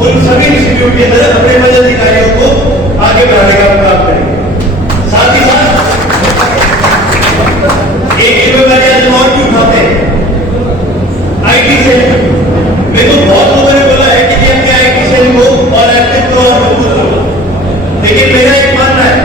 उन सभी इंस्टीट्यूट के अंदर अपने पदाधिकारियों को आगे बढ़ाने का काम करेंगे। साथ ही साथ एक जिम्मेदारी आज और भी उठाते हैं, आईटी सेल। मेरे को बहुत लोगों ने बोला है कि हमने आईटी सेल को और एक्टिव को और मजबूत करो, लेकिन मेरा एक मानना है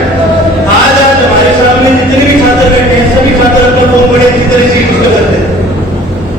आज हमारे सामने जितने भी छात्र बैठे हैं सभी छात्र अपना फोन बड़े अच्छी तरह से यूज करते हैं।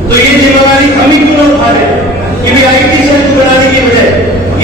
तो ये जिम्मेदारी हम ही क्यों ना उठा रहे कि भी आईटी सेल को बनाने की बजाय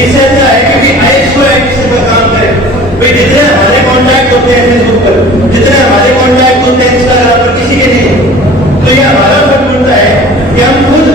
इससे अच्छा है क्योंकि आईएसओ आईटी सेल का काम करें। भाई जितने हमारे कॉन्टैक्ट होते हैं फेसबुक पर, जितने हमारे कॉन्टैक्ट होते हैं इंस्टाग्राम पर, किसी के नहीं, तो ये हमारा फर्ज बनता है कि हम खुद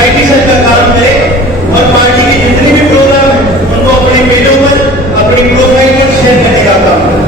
आईटी सेल का काम करें और पार्टी के जितने भी प्रोग्राम है उनको अपने पेजों पर, अपनी प्रोफाइल पर शेयर करने का काम करें।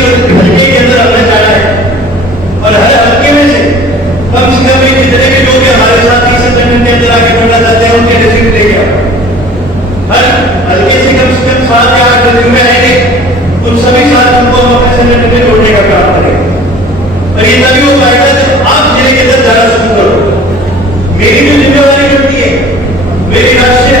मेरी राष्ट्रीय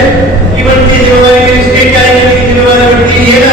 की बनती है जिम्मेदारी, मेरी स्टेट कैबिनेट की जिम्मेदारी बनती है, ये ना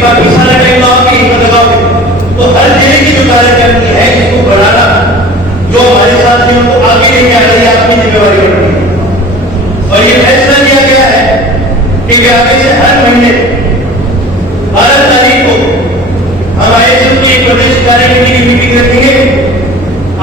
बाकी सारा टाइम आप ही लगाओगे। तो हर जिले की जो कार्यक्रम है इसको बढ़ाना, जो हमारे साथियों को आगे लेके आ रही है, आपकी जिम्मेवारी बनती है। और ये फैसला किया गया है कि आगे से हर महीने 12 तारीख को हम आईएसएफ की प्रदेश कार्यकारिणी की मीटिंग रखेंगे।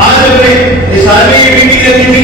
आज हमने हिसार में ये मीटिंग रखी थी।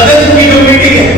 अगस्त की जो मीटिंग है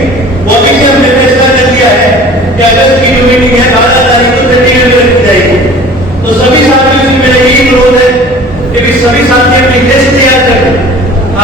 वो अभी से हमने फैसला कर दिया है कि अगस्त की जो मीटिंग है 12 तारीख को चंडीगढ़ में रखी जाएगी। तो सभी साथियों से मेरा यही अनुरोध है कि सभी साथी अपनी लिस्ट तैयार करें।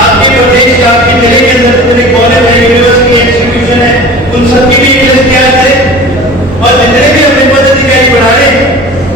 आपके प्रदेश या आपके जिले के अंदर जितने कॉलेज है, यूनिवर्सिटी, इंस्टीट्यूशन है, उन सबकी भी एक लिस्ट तैयार करें और जितने भी अपने पदाधिकारी बढ़ा रहे हैं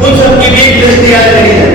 उन सबकी भी एक लिस्ट तैयार करी जाए।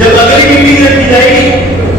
जब अगली मीटिंग रखी जाएगी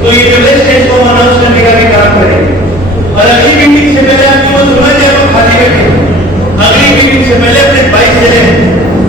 तो ये जो लिस्ट है इसको अनाउंस करने का भी काम करें। और अगली मीटिंग से पहले आपको सुना जाए आप खाली बैठे, अगली मीटिंग से पहले अपने 22 जिले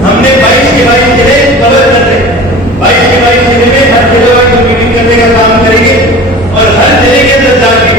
हमने 22 के 22 जिले कवर कर रहे हैं। 22 के 22 जिले में हर जिले वाइज मीटिंग करने का काम करेंगे और हर जिले के अंदर जाके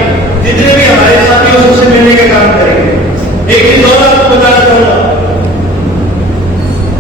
जितने भी हमारे साथी हैं उससे मिलने का काम करेंगे। एक चीज और आपको बताना चाहूंगा,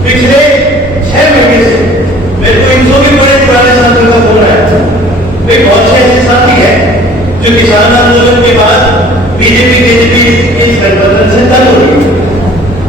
पिछले 6 महीने से मेरे को इन सौ के बड़े पुराने साथियों का फोन आया। वे बहुत से ऐसे साथी हैं जो किसान आंदोलन के बाद बीजेपी बीजेपी इस गठबंधन से दल हो गई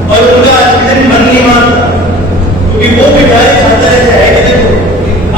और उनका आज के दिन मन नहीं मानता, क्योंकि वो बेचारे छात्र ऐसे है कि देखो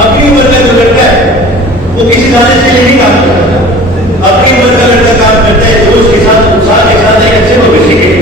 अपनी उम्र का जो लड़का है वो किसी दाने से नहीं काम करता, अपनी उम्र का लड़का काम करता है जोश के साथ, उत्साह के साथ, एक अच्छे भविष्य के लिए।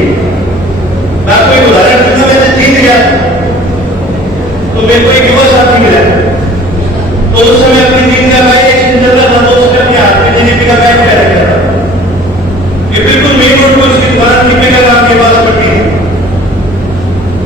मैं आपको एक उदाहरण दूंगा, मैं जीत गया तो मेरे को एक युवा साथी मिला, तो उस समय अपनी टीम का भाई एक चल रहा था, तो उसने अपने हाथ में जीपी का बैग पहन रखा था। ये बिल्कुल मेन रोड पर उसकी दुकान जीपी का काम के पास पड़ती है।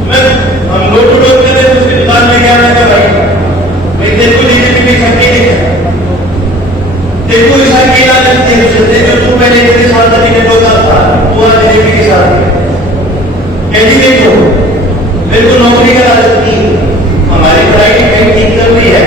मैं हम डोर टू डोर कर रहे थे, उसकी दुकान में गया, मैं कहा भाई तेरे को जीपी की शक्ति नहीं है, देखो इस साल की इलाज लगती है उससे, जो तू पहले तेरे साथ तरीके टोका था वो आज जीपी के साथ कहती देखो मेरे को नौकरी का लालच नहीं, हमारी पढ़ाई की कहीं ठीक चल रही है,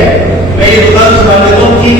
मैं ये दुकान संभाल लेता हूँ ठीक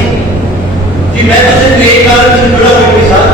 जी। मैं तो सिर्फ एक कारण से जुड़ा हूँ इनके साथ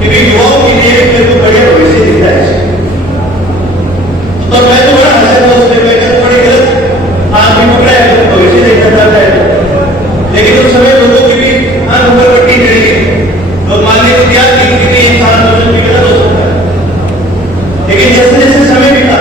कि युवाओं के लिए मेरे को बढ़िया भविष्य दिखता है। तो मैं तो बड़ा हंसा था उसने, मैं बड़ी गलत आदमी पकड़ा है, भविष्य देखना चाहता है, लेकिन उस समय लोगों की भी ऊपर पट्टी चढ़ी गई, लोग मानने को तैयार नहीं कि इंसान भोजन भी गलत हो सकता है। लेकिन जैसे जैसे समय बीता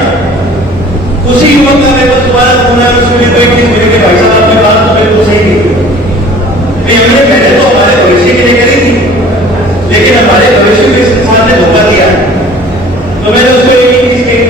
उसी युवक का मेरे पास दोबारा फोन आया, उसमें कोई चीज मेरे के भाई साहब आपकी बात तो बिल्कुल सही थी, हमने पहले तो हमारे भविष्य के लिए करी थी, लेकिन हमारे भविष्य के साथ ने धोखा दिया। तो मैंने उसको एक चीज कही,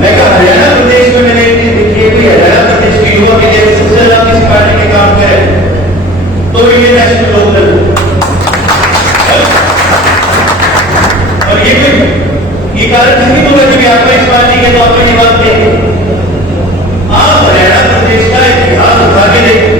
मैं कहा हरियाणा प्रदेश में मैंने एक चीज देखी है कि हरियाणा प्रदेश के युवा के लिए सबसे ज्यादा किसी पार्टी के काम करे तो ये नेशनल लोकदल, और ये कारण नहीं होगा कि आपका इस पार्टी के तो आपको ये बात देंगे। आप हरियाणा प्रदेश का इतिहास उठा के देखो,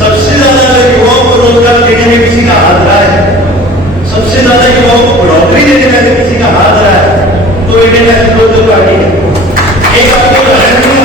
सबसे ज्यादा युवाओं को रोजगार देने में किसी का हाथ रहा है, सबसे ज्यादा युवाओं को बढ़ोतरी देने में किसी का हाथ रहा है तो इंडियन नेशनल लोकदल पार्टी है। एक आपको उदाहरण दूंगा,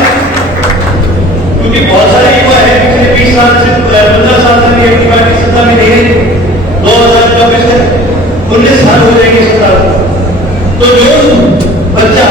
क्योंकि बहुत सारे युवा है पिछले 20 साल से 15 साल से भी अपनी पार्टी सत्ता में नहीं रही, 2024 तक 19 साल हो जाएंगे सत्ता। तो जो बच्चा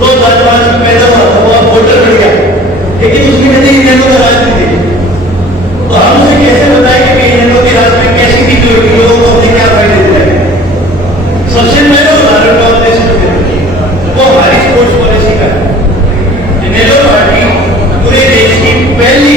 2005 में पैदा हुआ था वो अब वोटर बन गया, लेकिन उसकी वजह इंडियनों का राजनीति, तो हम उसे कैसे बताएंगे कि इंडियनों के राज में कैसी चीज होगी, लोगों को अपने क्या फायदे दे रहे हैं। सबसे पहले उदाहरण का उद्देश्य वो हमारी स्पोर्ट्स पॉलिसी का है। नेहरू पार्टी पूरे देश की पहली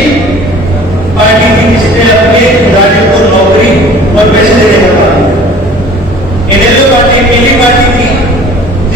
पार्टी थी जिसने अपने खिलाड़ियों को नौकरी और पैसे देने का काम किया। नेहरू पार्टी पहली पार्टी थी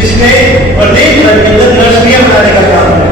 जिसने प्रदेश भर के अंदर नर्सरियां बनाने का काम किया।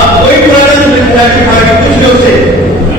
आप कोई पुराना खिलाड़ी खा के पूछ लो उससे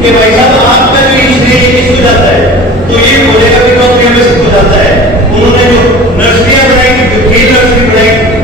कि भाई साहब आपका जो इसलिए किसको जाता है, तो ये बोलेगा कि नौकरी में सबको जाता है। उन्होंने जो नर्सरियां बनाई थी, जो खेल नर्सरी बनाई थी,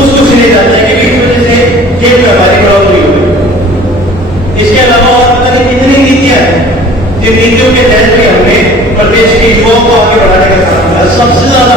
उसको चले जाता है कि इस वजह से खेल में हमारी बढ़ोतरी हो गई। इसके अलावा और पता नहीं कितनी नीतियां हैं जिन नीतियों के तहत भी हमने प्रदेश के युवाओं को आगे बढ़ाने का काम किया। सबसे ज्यादा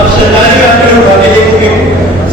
अब सरकारी आंकड़े उठा के देखोगे,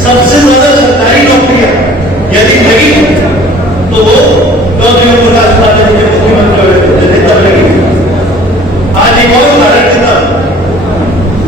सबसे ज्यादा सरकारी नौकरियां यदि लगी तो वो चौधरी प्रकाश पाटिल जी मुख्यमंत्री तब लगी। आज एक और उदाहरण देता हूं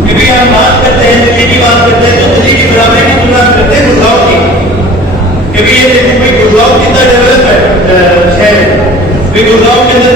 कि भी हम बात करते हैं, दिल्ली की बात करते हैं, तो दिल्ली की बराबरी की तुलना करते हैं गुड़गांव की, क्योंकि ये देखो भाई गुड़गांव कितना डेवलप शहर है, भाई गुड़गांव के अंदर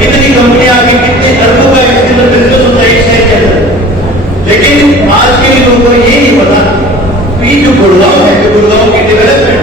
कितनी कंपनियां आगे, कितने अरबों का इसके अंदर बिजनेस होता है शहर के अंदर। लेकिन आज के लोगों को ये नहीं पता कि जो गुड़गांव है, जो गुड़गांव की डेवलपमेंट,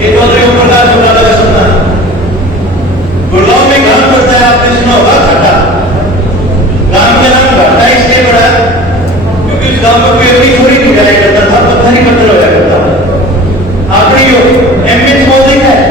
ये चौधरी ओम प्रकाश चौटाला का सपना। गुड़गांव में गांव पड़ता है, आपने सुना होगा घाटा। गांव का नाम घाटा इसलिए पड़ा क्योंकि उस गांव में कोई अपनी चोरी नहीं जाया करता था, पत्थर ही पत्थर होया करता था। आपने यो एमएच मॉल देखा है?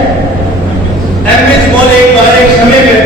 एमएच मॉल एक बार एक समय में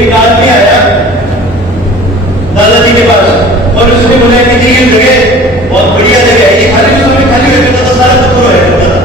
एक आदमी आया दादाजी के पास और उसने बोला कि ये जगह बहुत बढ़िया जगह है, ये खाली समय खाली हो जाता था, सारा पत्थर होया करता था।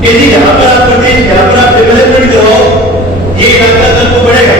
कि जी जहां पर आप करते हैं, जहां पर आप डेवलपमेंट करो, ये इलाका कल को बढ़ेगा।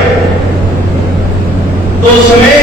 तो उस समय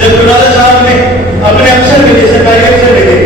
जब चौटाला साहब ने अपने अफसर भेजे, सरकारी अफसर भेजे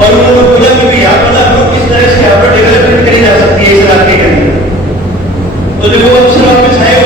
और उन्होंने बोला कि यहाँ पर आपको किस तरह से यहाँ पर डेवलपमेंट करी जा सकती है इस इलाके के लिए। तो जब वो अफसर वापस आए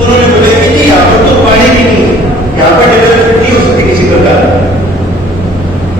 उन्होंने बोला कि जी यहाँ पर तो पानी भी नहीं है, यहाँ पर डेवलपमेंट नहीं हो सकती किसी प्रकार।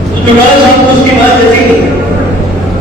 तो चौटाला साहब को उसकी बात जैसी नहीं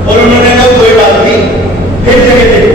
और उन्होंने कहा कोई बात नहीं, फिर जगह देखो,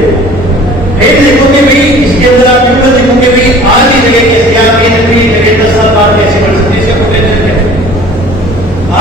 फिर देखो कि भाई इसके अंदर आप क्यों देखो कि भाई आज ही जगह कैसे, आप ये जगह 10 साल बाद कैसे बढ़ सकती है, इसका पोटेंशियल है।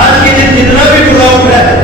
आज के दिन जितना भी गुड़गांव खड़ा है,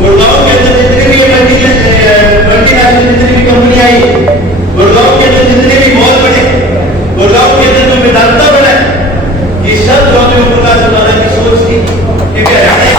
गुड़गांव के अंदर जितने भी मल्टीनेशनल जितनी भी कंपनी आई, गुड़गांव के अंदर जितने भी मॉल बने, गुड़गांव के अंदर जो वेदांता बना है, ये सब चौधरी ओम प्रकाश चौटाला की सोच थी। हरियाणा के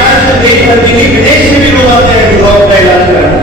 आज देश भर के लिए विदेश से भी लोग आते हैं गुड़गांव का इलाज कराने,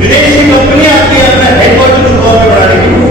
विदेश की कंपनियां आती है अपना हेडक्वार्टर गुड़गांव में बनाने के लिए,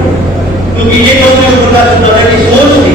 क्योंकि ये चौधरी ओम प्रकाश चौटाला की सोच थी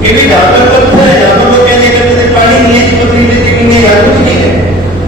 कि भी जहां पर पत्थर है, जहां पर लोग कहने करते थे पानी नहीं है, पथरीली जमीन है, यहाँ कुछ नहीं है,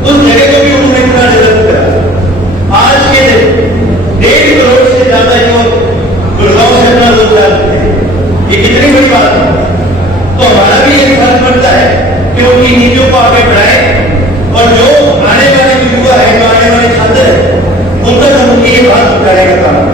उस जगह को भी उन्होंने पूरा डेवलप करा। आज के दिन 1.5 करोड़ से ज्यादा युवक गुड़गांव से अपना रोजगार करते हैं, ये कितनी बड़ी बात है। तो हमारा भी एक फर्ज बनता है कि उनकी नीतियों को आगे बढ़ाए और जो आने वाले जो युवा है, जो आने वाले छात्र है, उन तक हम उनकी ये बात पहुंचाने का काम है।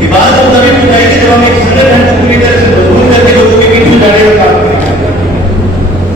ये बात हम तभी पहुंचाएंगे जब हम एक संगठन को पूरी तरह से मजबूत करके लोगों के बीच पहुंचाने का काम करेंगे।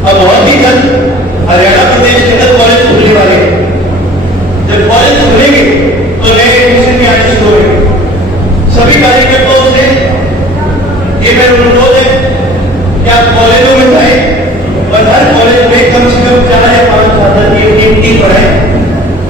अब बहुत ही जल्द हरियाणा प्रदेश के अंदर कॉलेज खुलने वाले हैं। जब कॉलेज खुलेंगे तो नए एडमिशन भी आने शुरू होंगे। सभी कार्यकर्ताओं से ये मेरा अनुरोध है कि आप कॉलेजों में जाए और हर कॉलेज में कम से कम 4 या 5 छात्र की टीम बनाए,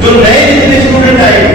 जो नए जितने स्टूडेंट आएंगे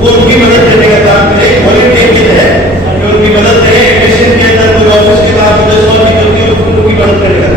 वो उनकी मदद करने का काम करें, वॉलंटियर के तहत जो उनकी मदद करें, एडमिशन के अंदर कोई ऑफिस के काम जो सॉल्व नहीं करती है उनकी मदद करने का।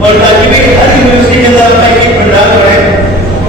और ताकि भाई हर यूनिवर्सिटी के अंदर अपना एक भंडार बनाए,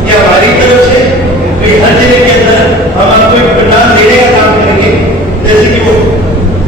या हमारी तरफ से भाई हर जगह के अंदर हम आपको एक भंडार देने का काम करेंगे, जैसे कि वो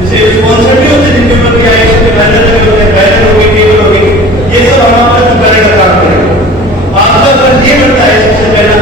जैसे स्पॉन्सर भी होते हैं जिनके ऊपर क्या है, उसके बैनर लगे होते हैं, बैनर हो गए, टेबल हो गई, ये सब हम आपका चुकाने का काम करेंगे। आपका फर्ज ये बनता है सबसे पहला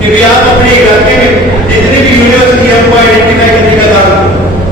कि भी आप अपने इलाके में जितने भी यूनिवर्सिटी है उनको आइडेंटिफाई करने का काम,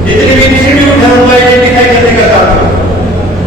जितने भी इंस्टीट्यूट है उनको आइडेंटिफाई करने का काम,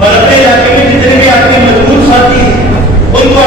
और अपने इलाके में जितने भी आपके मजबूत साथी हैं उनको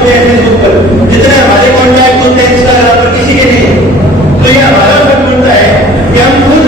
होते हैं फेसबुक पर, जितने हमारे कॉन्टैक्ट होते हैं इंस्टाग्राम पर, किसी के नहीं। तो ये हमारा फर्ज बनता है कि हम खुद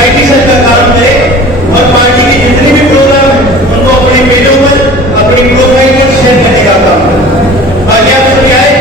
आईटी सेल का काम करें और पार्टी के जितने भी प्रोग्राम हैं उनको अपने पेजों पर, अपनी प्रोफाइल पर शेयर करने का काम करें। बाकी आप सभी आए,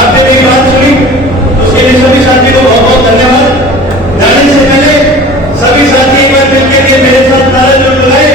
आपने मेरी बात सुनी, उसके लिए सभी साथी को बहुत बहुत धन्यवाद। जाने से पहले सभी साथी एक बार मिलकर के मेरे साथ नारा जोड़ लगाए,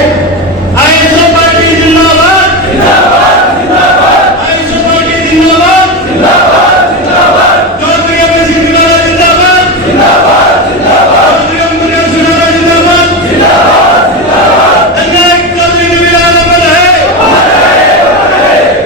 आईएसएफ पार्टी जिंदाबाद, जिंदाबाद, जिंदाबाद, आईएसएफ पार्टी जिंदाबाद, जिंदाबाद, जिंदाबाद, चौधरी अमर सिंह जिंदाबाद, जिंदाबाद, जिंदाबाद, चौधरी अमर सिंह जिंदाबाद, जिंदाबाद, जिंदाबाद, जननायक चौधरी नवीन आलम है,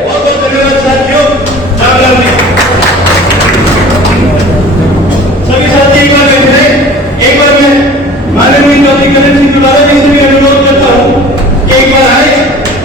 बहुत बहुत धन्यवाद साथियों। राम राम जी। सभी साथी एक बार बैठ जाए। एक बार मैं माननीय चौधरी करण सिंह दोबारा जी से भी अनुरोध करता हूं कि एक बार आए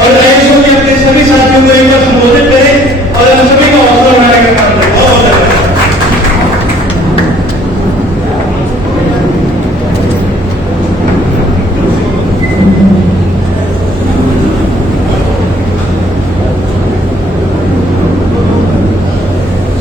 और आईएसओ के अपने सभी साथियों को एक बार संबोधित करें और हम सभी को हौसला बढ़ाने का काम करें। बहुत बहुत धन्यवाद।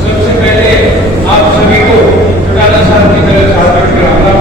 सबसे पहले आप सभी को चौटाला साहब की तरफ से हार्दिक कराऊंगा।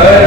और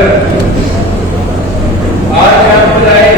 आज यहाँ पर आए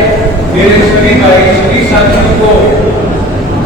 मेरे सभी भाई, सभी साथियों को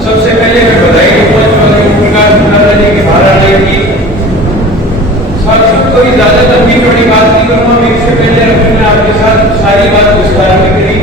सबसे पहले मैं बधाई दूंगा चौधरी प्रकाश चौटाला जी के बाहर आने की। साथियों कोई ज्यादा लंबी चौड़ी बात नहीं करूंगा, इससे पहले मैंने आपके साथ सारी बात विस्तार में करी।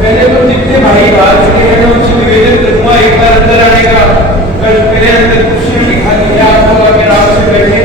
पहले तो जितने भाई बाहर चुके हैं मैं उनसे निवेदन करूंगा एक बार अंदर आने का। मेरे अंदर कुर्सियां भी खाली है, आप लोग अगर आपसे बैठे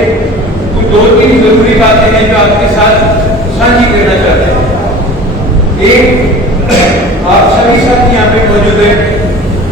तो दो तीन जरूरी बातें हैं जो आपके साथ साझी करना चाहते हैं। एक, आप सभी साथी यहाँ पे मौजूद हैं,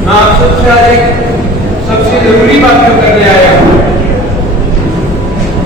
मैं आप सबसे आज एक सबसे जरूरी बात जो करने आया हूँ।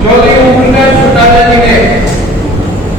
चौधरी प्रकाश चौटाला जी ने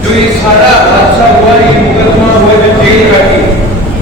जो ये सारा हादसा हुआ, ये मुकदमा हुआ, जो जेल काटी,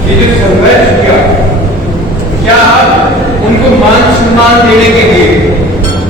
ये जो संघर्ष किया, क्या आप उनको मान सम्मान देने के लिए,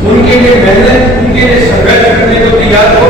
उनके लिए मेहनत, उनके लिए संघर्ष करने को तैयार हो?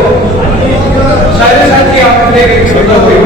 सारे साथी आप एक छोटा हुए।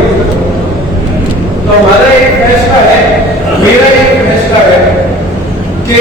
तो हमारा एक फैसला है, मेरा एक फैसला है कि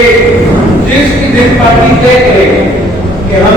जिस दिन पार्टी तय करेगी कि हम,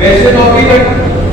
वैसे तो अभी तक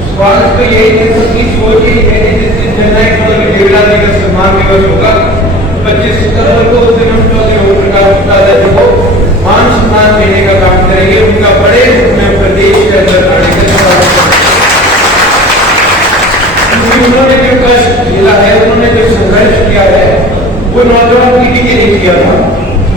स्वागत तो यही है, सबकी सोच यही है जिस दिन जननायक चौधरी देवलाल जी का सम्मान दिवस होगा 25 सितंबर को, उस दिन हम चौधरी प्रकाश चौटाला जी को मान सम्मान देने का काम करेंगे, उनका बड़े रूप में प्रदेश के अंदर आने का स्वागत करेंगे। उन्होंने जो कष्ट झेला है, उन्होंने जो संघर्ष किया है, वो नौजवान पीढ़ी के लिए किया था।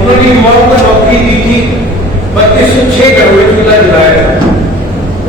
उन्होंने युवाओं को नौकरी दी थी, 3206 करोड़ चूल्हा जलाया था।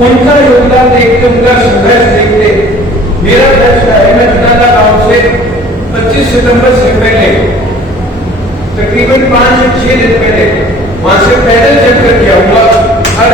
उनका योगदान देखते, उनका संघर्ष देखते मेरा फैसला है, मैं चुनाला गांव से 25 सितंबर से पहले तकरीबन 5 से 6 दिन पहले वहां से पैदल चलकर किया हुआ। हर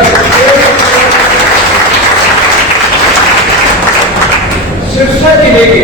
सिरसा जिले के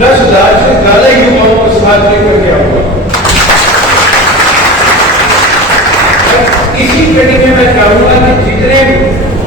10,000 से ज्यादा युवाओं को साथ लेकर गया हुआ। इसी कड़ी में मैं चाहूंगा कि जितने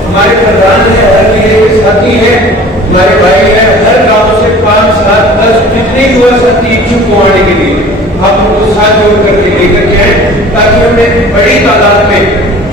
हमारे प्रधान है, हर जिले के साथी हैं, हमारे भाई हैं, हर गांव से 5, 7, 10 जितने युवा साथी इच्छुक हो आने के लिए आप उनको साथ जोड़ करके लेकर के आए, ताकि हमें बड़ी तादाद में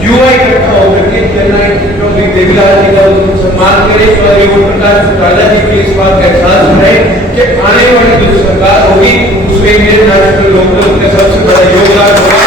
युवा इकट्ठा होकर के जननायक चौधरी देवलाल जी का सम्मान करें, चौधरी प्रकाश चौटाला जी की इस बात का एहसास रहे कि आने वाली जो सरकार होगी उसमें इंडियन नेशनल लोकदल का सबसे बड़ा योगदान होगा।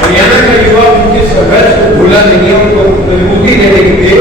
हरियाणा का युवा उनके संघर्ष को भूला नहीं है, उनको मजबूती देने के लिए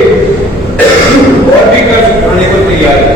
और भी कष्ट उठाने को तैयार है।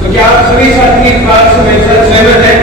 तो क्या आप सभी साथी इस बात से मेरे साथ सहमत हैं?